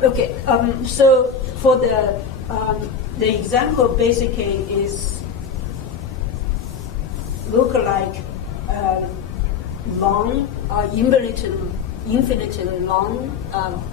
Okay, so for the example basically is look like long, infinitely long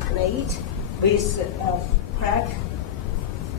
plate with a crack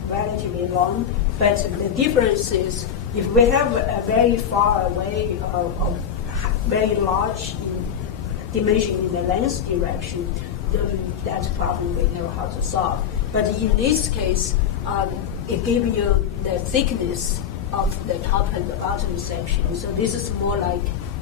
relatively long. But the difference is if we have a very far away of very large dimension in the length direction, then that problem we know how to solve. But in this case, it gives you the thickness of the top and the bottom section. So this is more like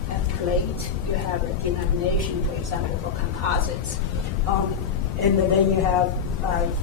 a plate. You have a denomination, for example, for composites. And then you have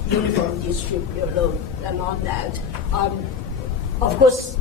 uniform distributed load along that. Of course,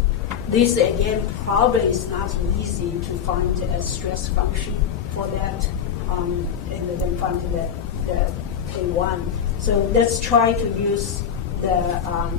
this again probably is not easy to find a stress function for that, and then find the K1. So let's try to use the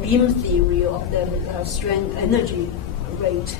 beam theory of the strain energy rate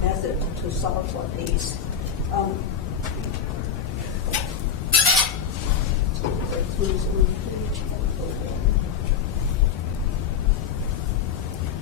method to solve for these.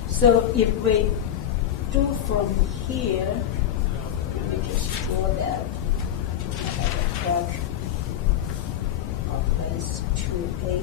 So if we do from here, let me just draw that track of length 2A.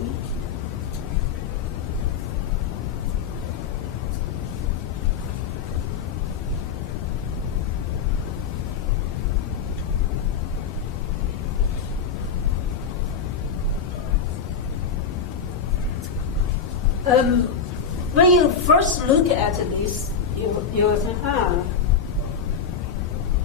When you first look at this, you think,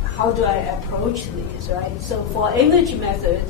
how do I approach this, right? So for image method,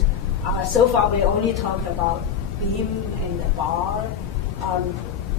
so far we only talked about beam and the bar.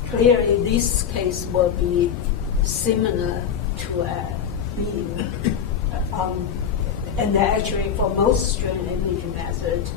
Clearly this case will be similar to a beam. And actually for most strain image method,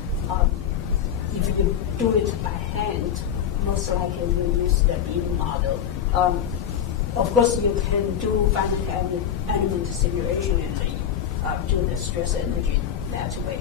if you do it by hand, most likely you use the beam model. Of course, you can do finite element simulation and do the stress energy that way.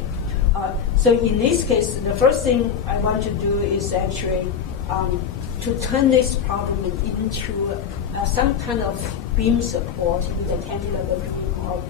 So in this case, the first thing I want to do is actually to turn this problem into some kind of beam support, either cantilever beam or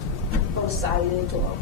both-sided or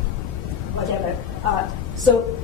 whatever. So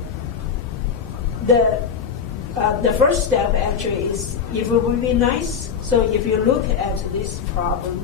the first step actually is, if it would be nice, so if you look at this problem,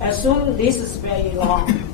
assume this is very long,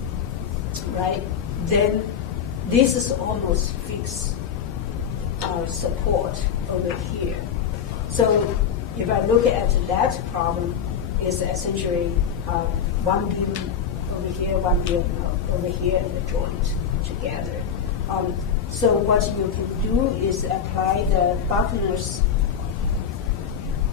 right? Then this is almost fixed support over here. So if I look at that problem, it's essentially one beam over here, one beam over here in the joint together. So what you can do is apply the Buckner's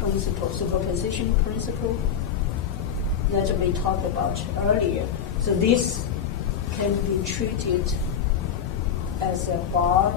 principle, superposition principle that we talked about earlier. So this can be treated as a bar,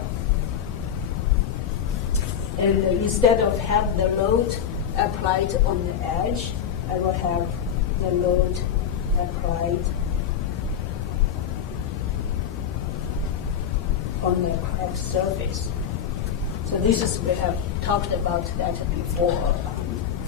and instead of have the load applied on the edge, I will have the load applied on the cracked surface. So this is, we have talked about that before,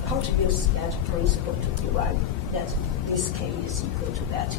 how to use that principle to derive that this K is equal to that K.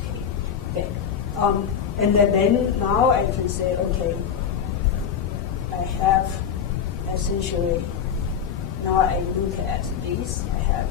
Okay. And then now I can say, okay, I have essentially, now I look at this, I have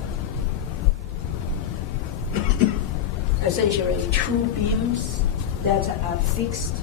essentially two beams that are fixed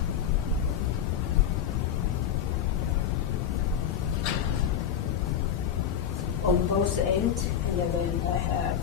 on both ends, and then I have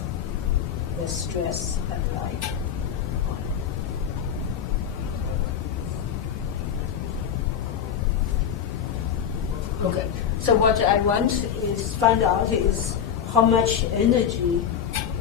the stress applied. Okay, so what I want is find out is how much energy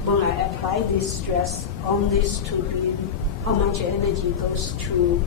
when I apply this stress on this two beam, how much energy goes to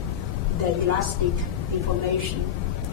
the elastic deformation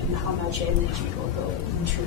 and how much energy will go into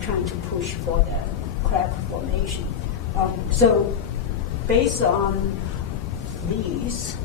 trying to push for the crack formation. So based on these,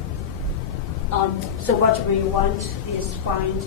So what we want is find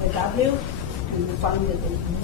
the W and find the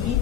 E,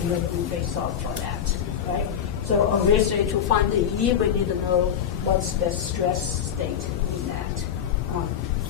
and then we solve for that, right? So obviously to find the E, we need to know what's the stress state in that.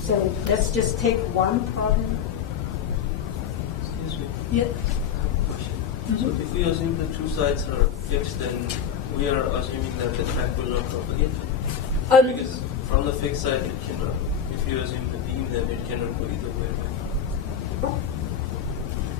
So let's just take one problem. Excuse me. Yeah. I have a question. So if we assume the two sides are fixed, then we are assuming that the crack will not propagate. Because from the fixed side, it cannot. If you assume the beam, then it cannot go either way. Right?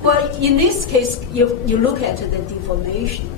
Well, in this case, you look at the deformation.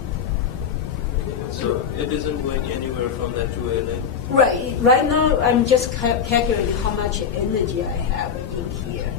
So it isn't going anywhere from that 2A line. Right. Right now, I'm just calculating how much energy I have in here.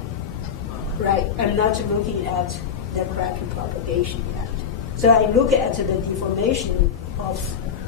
Right. I'm not looking at the crack propagation yet. So I look at the deformation of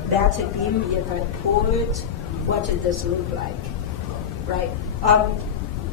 that beam. If I pull it, what does this look like? Right.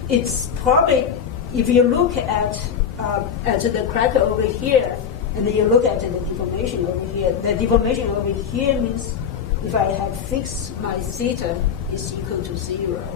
It's probably, if you look at the crack over here, and then you look at the deformation over here. The deformation over here means if I have fixed my theta is equal to 0,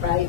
right?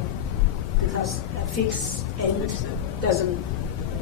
Because a fixed end doesn't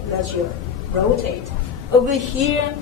let you rotate. Over here,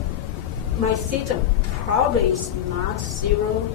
my theta probably is not 0,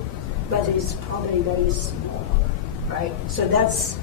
but it's probably very small, right? So this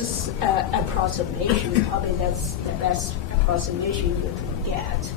is approximation. Probably that's the best approximation you can get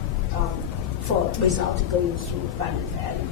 without going through finite element.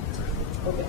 Okay.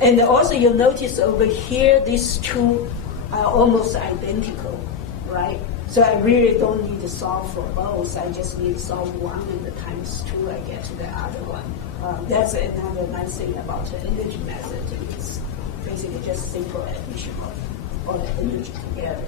And also you notice over here these two are almost identical, right? So I really don't need to solve for both. I just need to solve one and times 2. I get to the other one. That's another nice thing about the energy method. It's basically just simple addition of all the energy together.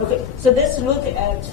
Okay, so let's look at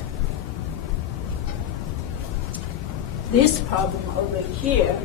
this problem over here.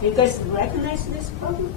You guys recognize this problem?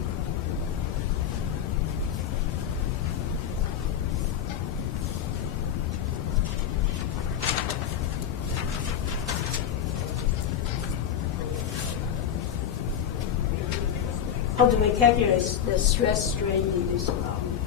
How do we calculate the stress strain in this problem?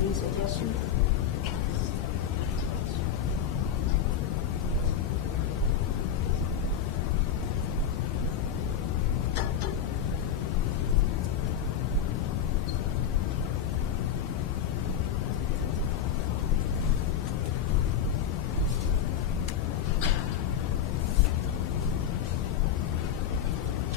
Any suggestions?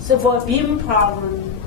So for a beam problem,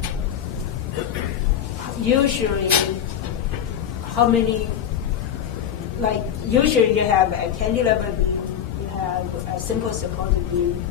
usually how many, usually you have a cantilever beam, you have a simple supported beam.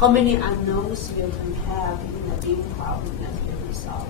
How many unknowns you can have in a beam problem that you resolve?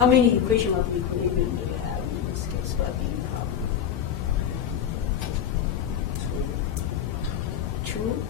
How many equations of equilibrium do you have in this case for a beam problem? 2?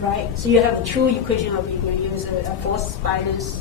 Right, so you have 2 equations of equilibrium, a force balance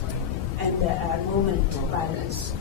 and a moment balance.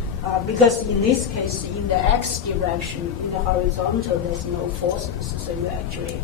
Because in this case, in the x direction, in the horizontal, there's no forces, so you actually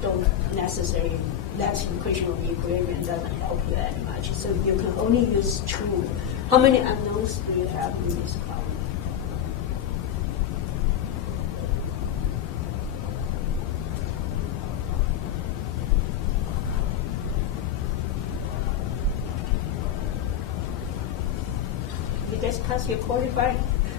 don't necessarily, that equation of equilibrium doesn't help you that much. So you can only use 2. How many unknowns do you have in this problem? You guys pass your qualifying?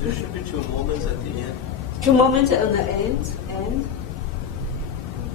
There should be 2 moments at the end. 2 moments on the end, and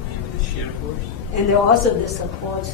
Maybe the shear force. and also the support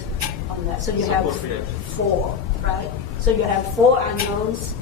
on that. So you have Support reaction. 4, right? So you have 4 unknowns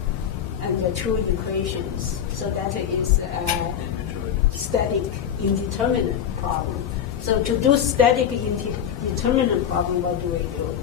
and the 2 equations. So that is a Indeterminate. static indeterminate problem. So to do static indeterminate problem, what do we do?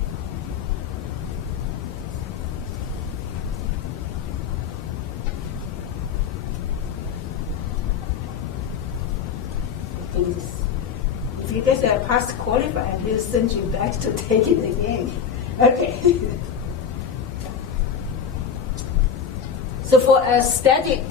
If you guys are past qualified, we'll send you back to take it again. Okay. So for a static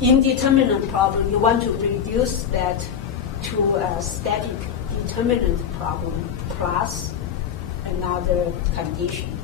indeterminate problem, you want to reduce that to a static determinant problem plus another condition,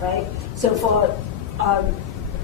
right? So for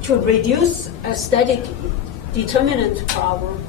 to reduce a static determinant problem,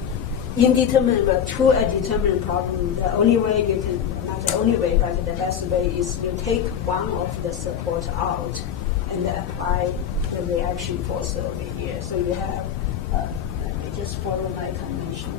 indeterminate but to a determinate problem, the only way you can, not the only way, but the best way is you take one of the support out and apply the reaction force over here. So you have, let me just follow my convention.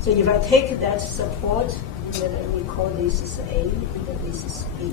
So if I take that support, then we call this is A and this is B.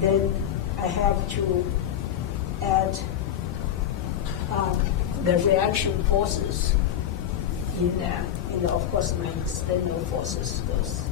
Then I have to add the reaction forces in there. And of course my external forces goes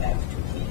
back to here.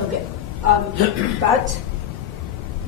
Okay. But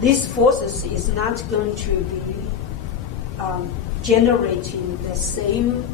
these forces is not going to be generating the same,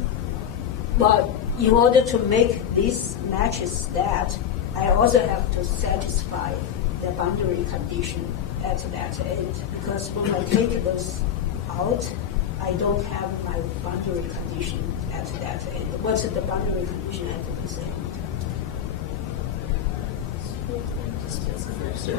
but in order to make this matches that, I also have to satisfy the boundary condition at that end, because when I take those out, I don't have my boundary condition at that end. What's the boundary condition at the end?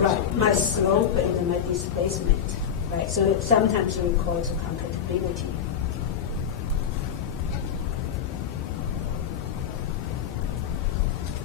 Right, my slope and my displacement. Right, so sometimes we call it compatibility.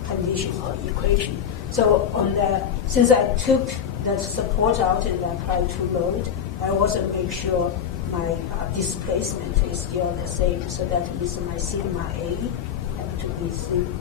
Condition or equation. So on the, since I took the support out and applied to load, I also make sure my displacement is still the same. So that is my sigma A have to be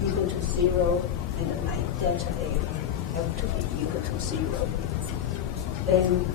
equal to 0 and my delta A have to be equal to 0. Then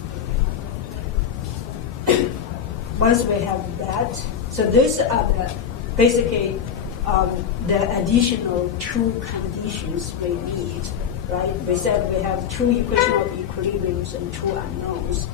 once we have that, so these are the basically the additional two conditions we need, right? We said we have two equations of equilibriums and two unknowns,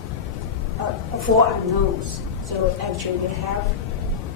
4 unknowns. So actually we have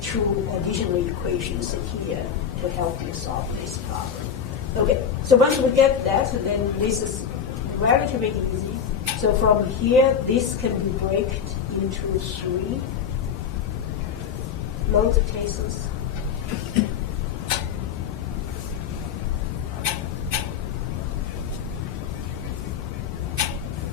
two additional equations here to help you solve this problem. Okay, so once we get that, then this is relatively easy. So from here, this can be broken into 3 load cases.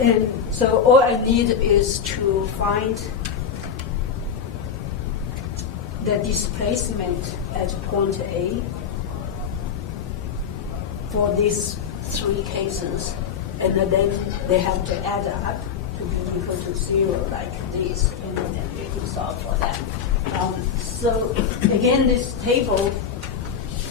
And so all I need is to find the displacement at point A for these 3 cases, and then they have to add up to be equal to 0 like this, and then we can solve for that. So again, this table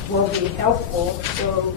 will be helpful. So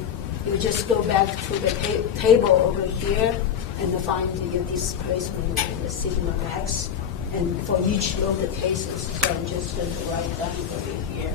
you just go back to the table over here and find your displacement and the sigma max. And for each loaded cases, so I'm just going to write down over here.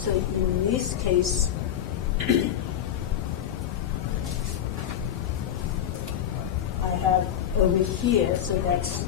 So in this case, I have over here, so that's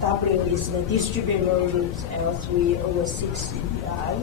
W is the distributed load is L3 over 6 CBI.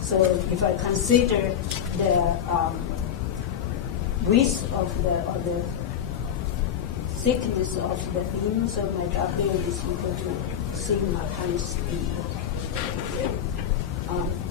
So if I consider the width of the thickness of the beam, so my W is equal to sigma times B.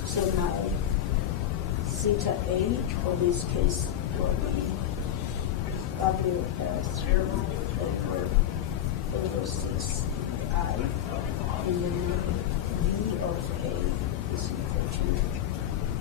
So my theta A for this case will be W 0 over 6 I, and then V of A is equal to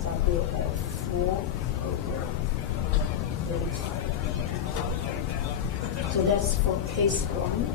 W of 4 over 8. So that's for case 1.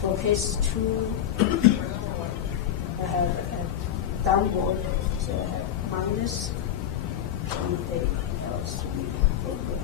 For case 2, I have a downward, so I have minus 3A L3 over.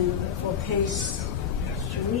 And for case 3,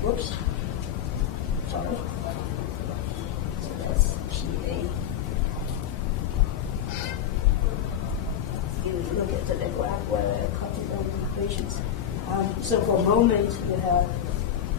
whoops, sorry. So that's PA. You look at the graph where I copied down the equations. So for moment, you have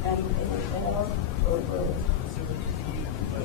MAL over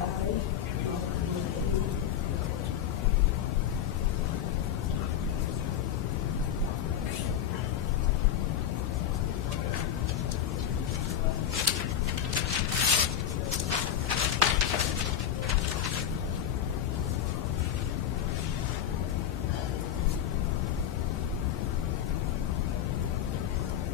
I.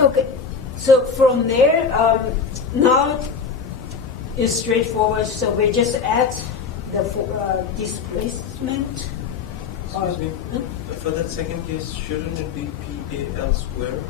Okay, so from there, now it's straightforward. So we just add the displacement. Excuse me. For that second case, shouldn't it be PAL square?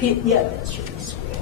Yeah, that should be square.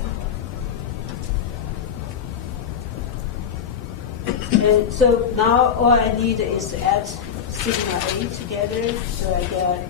And so now all I need is add sigma A together, so I get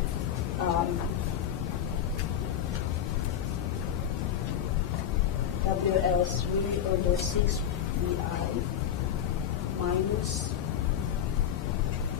WL3 over 6 VI minus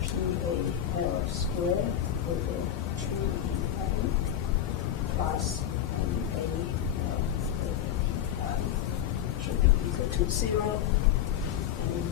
PAL squared over 2 VI plus MAL over VI should be equal to 0. And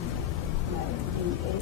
my VA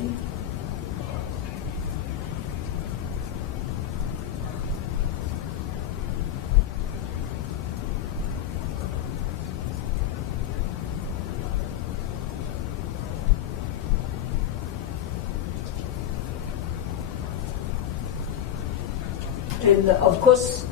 and of course,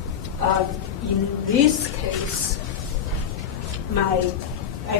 in this case, I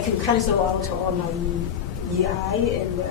can cancel out all my EI and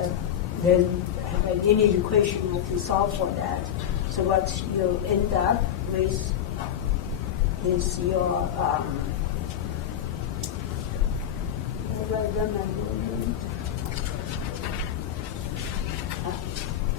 then have a linear equation I can solve for that. So what you end up with is your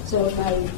so my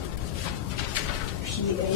PA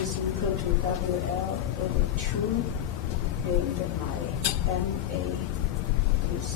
is equal to WL over 2, and my MA is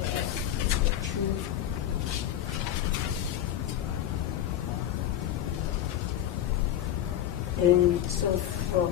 over 2. And so from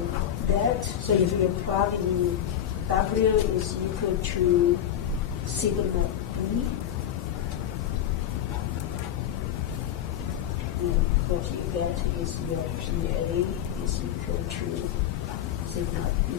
that, so if you plug in W is equal to sigma B, and what you get is your PA is equal to sigma B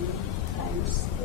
times A,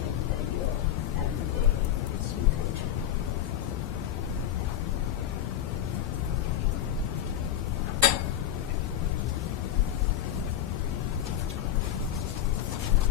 and then your MA is equal to.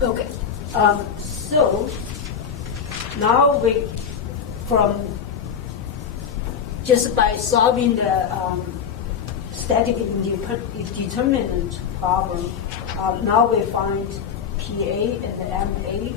Okay, so now we, from just by solving the static indeterminate problem, now we find PA and the MA.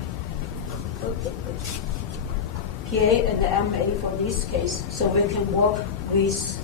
PA and the MA for this case, so we can work with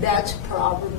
that problem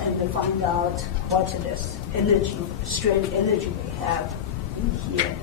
and find out what this energy, strain energy we have in here.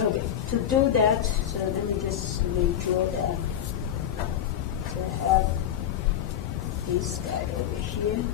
Okay, to do that, so let me just redraw that. So I have this guy over here.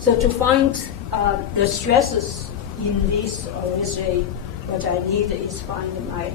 So to find the stresses in this array, what I need is find my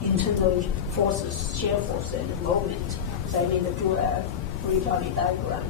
internal forces, shear force and moment. So I need to do a free body diagram.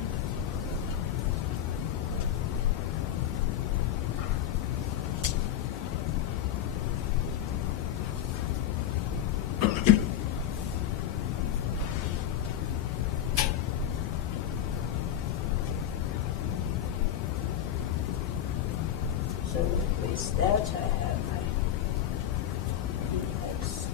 So with that, I have my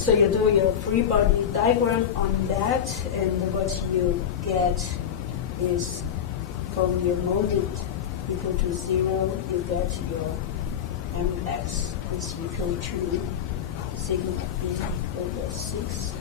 so you do your free body diagram on that, and what you get is from your moment equal to 0, you get your mx is equal to sigma b over 6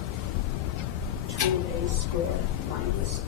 2a squared minus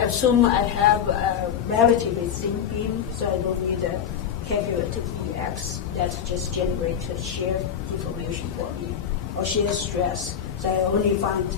assume I have a relatively thin beam, so I don't need a calculated Ex. That just generates a shear deformation for me, or shear stress. So I only find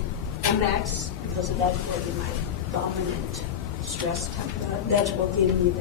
Mx because that will be my dominant stress. That will give me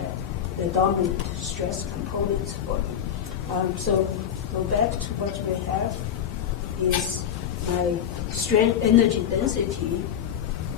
the dominant stress component for me. So go back to what we have is my strain energy density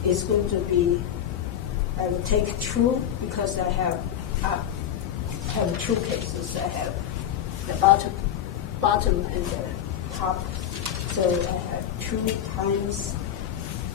is going to be, I will take true because I have true cases. I have the bottom and the top. So I have 2 times,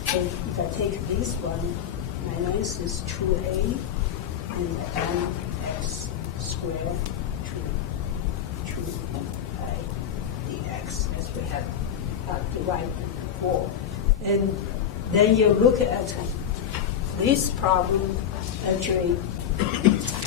so if I take this one, my length is 2a and mx squared 2 pi dx as we have divided before. And then you look at this problem, actually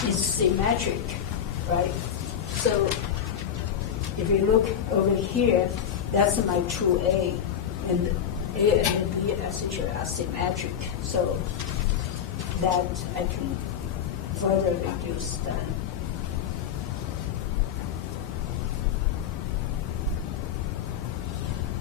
is symmetric, right? So if you look over here, that's my true A, and A and B essentially are symmetric. So that I can further reduce that.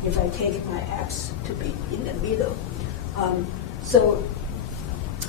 If I take my X to be in the middle. So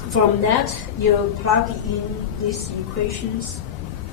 from that, you plug in these equations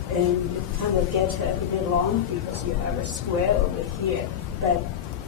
and you kind of get a bit long because you have a square over here, but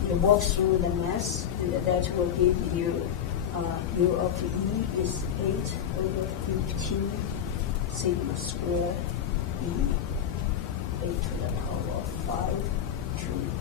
you walk through the math and that will give you U of E is 8 over 15 sigma square E 8 to the power of 5 joule.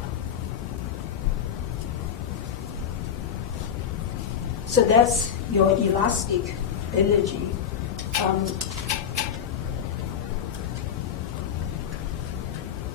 So that's your elastic energy.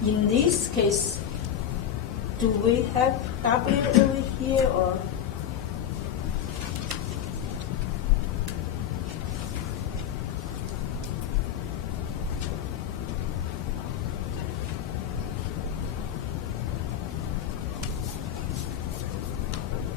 In this case, do we have W over here or?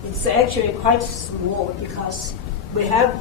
It's actually quite small because we have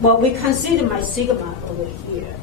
we consider my sigma over here,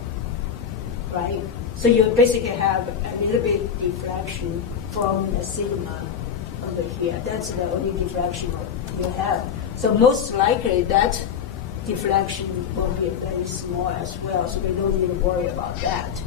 right? So you basically have a little bit deflection from the sigma over here. That's the only deflection you have. So most likely that deflection will be very small as well, so we don't need to worry about that.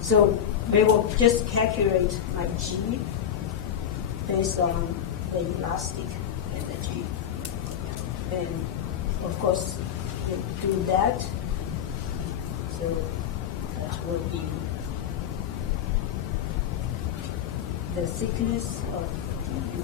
So we will just calculate my G based on the elastic energy. And of course, we do that. So that will be the thickness of du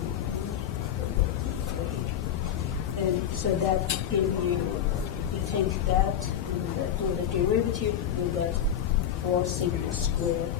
over dA. And so that gives you take that and do the derivative, you get 4 sigma squared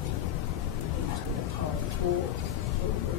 into the power 2 over.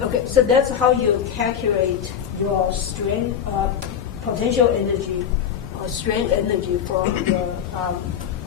Okay, so that's how you calculate your strain, potential energy, or strain energy from the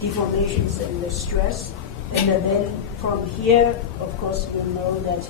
deformations and the stress. And then from here, of course, you know that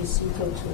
is equal to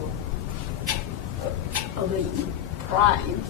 over E prime.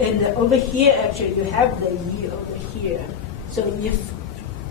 And over here, actually, you have the E over here. So if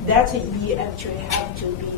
that E actually have to be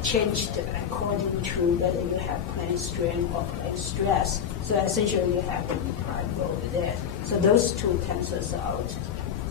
changed according to whether you have plane strain or plane stress. So essentially you have an E prime over there. So those two cancels out.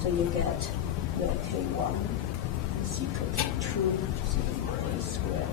So you get the K1 is equal to 2 sigma A squared.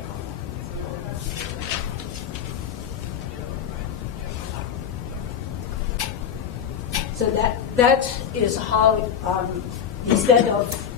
So that is how, instead of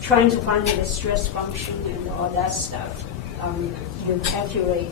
trying to find the stress function and all that stuff, you calculate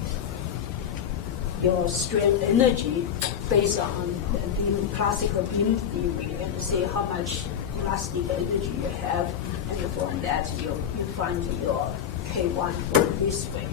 your strain energy based on the beam, classical beam theory, and see how much elastic energy you have, and from that you find your K1 this way.